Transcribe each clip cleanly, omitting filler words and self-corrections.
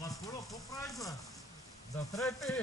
Баскуло, какво правиш, бе? Да трепи!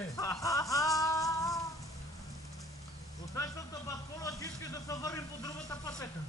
Усещам се, Баскуло, че искаш да се върнем по другата пътека.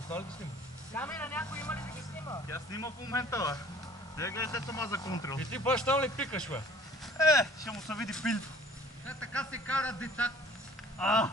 Остава ли ги снима? Камера някой има ли да ги снима? Тя снима в момента, бе. Сега гледаш сама за контрол. И ти баш там ли пикаш, бе? Ще му се види пилто. Така се карат деца.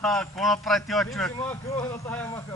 Какво направи тия човек? Ти си моя кръва на тая маха,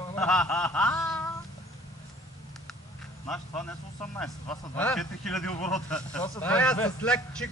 Знаеш, това не са 18, това са 24 000 оборота. Това са Тая 22. с лек чик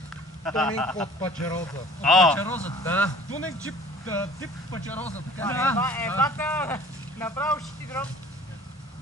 тунинг от пачероза. Пачероза, да. Тунинг чип, тип пачероза, така. Ебата, направо ще ти дроп.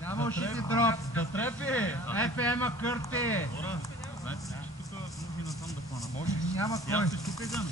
Няма ще ти дроп. Да трепи! ФМ-а кърти. Знаете ли, че тук може и насам да хвана? Може. Няма Я кой. си тук и ден.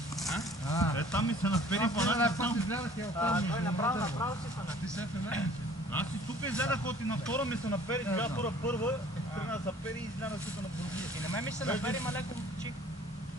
Там ми се напери фанат сам. Той направо си фанат. Ти се ФМ? Аз си тук изгледах, от и на втора ми се напери, сега тура първа, тръгна да запери и изгледах тук на бургия. И на мен ми се напери малеко чик.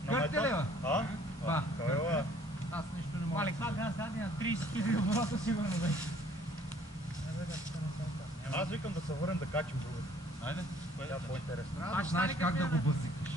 Кърти ли, бе? Ба. Кой, Аз нищо не мога. Малек, това газ даде на 30 000 оборота сигурно вече. Аз викам да се върнем да качим другата. Айде. Тя е по-интересно. Знаеш как да го бъзикаш.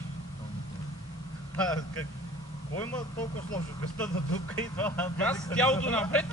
Кой има толкова сложно? Гъста да дупка и това... Аз тялото напред.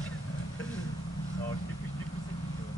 Щипи се такива.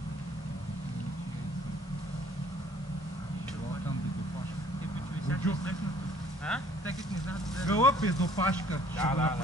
Гълъб безопашка. Да.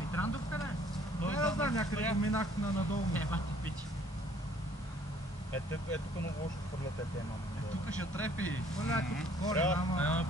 Митрандов къде? Той Не знам, някъде минах надолу. Бати пичи. Тук много лошо хвърляте те, мама. Тук ще трепи.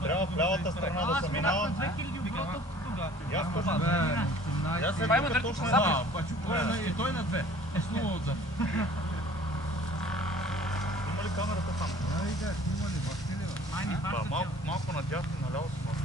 Трябва в лявата страна да се минава. 2000 оборота тогава. Това има да точно това. И той на две. Снова отзад. Има ли камерата там? Малко надясно и наляво се малко.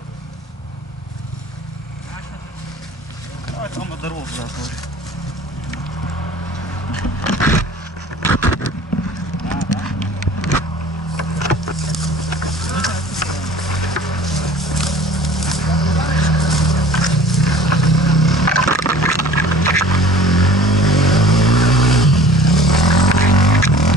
Ай, там е дърво да отвори.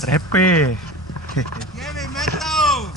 Трепи! Heavy metal!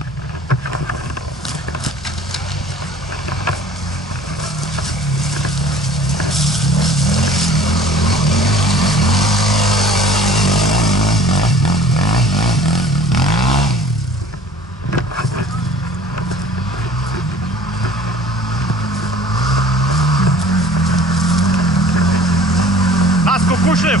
Кушлев!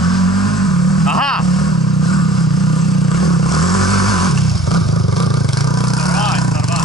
Аха! Търва!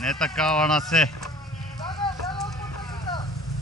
Не такава на се!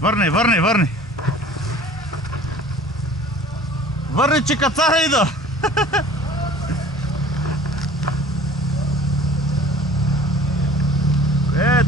Върни! Върни, че кацара ида!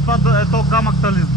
Това е то камък тализм.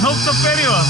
Много са перила.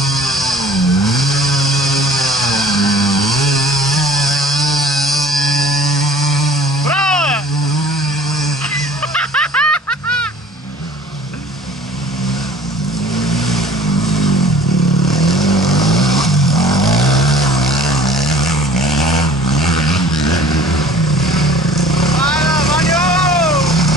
Браво, бе!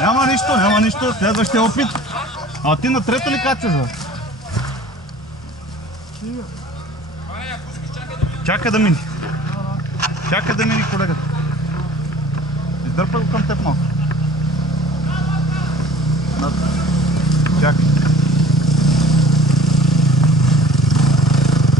Няма нищо, следващия опит. А ти на трето ли качваш, бе? Чакай да мини. Чакай да мини, колегата. Издърпай го към теб малко. Чакай.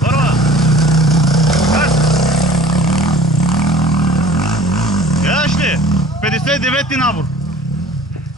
Първа! Газ! Гледаш ли? 59-ти набор.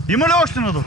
Има ли още надолу?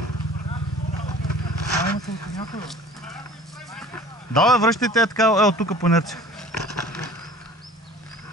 Давай, връщайте е така, ел тук по инерция.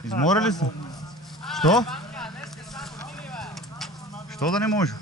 Изморили са? Що? Що да не може?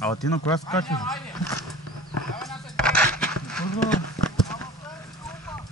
А ти на коя се качваш?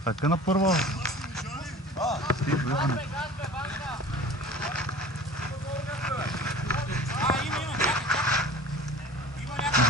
Така на първа.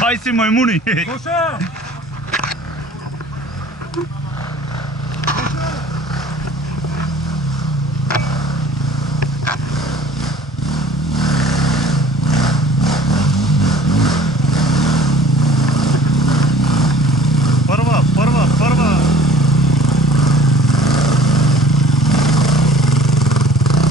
Дай си маймуни! Първа!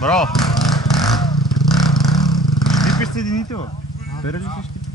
Браво! Щипиш съедините, бе? Пера ли си щипиш?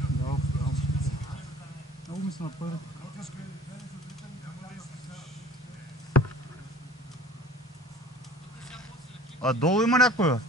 Много ми се напърят. А долу има някой, бе?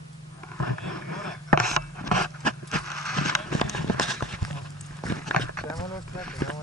Няма ли оставка?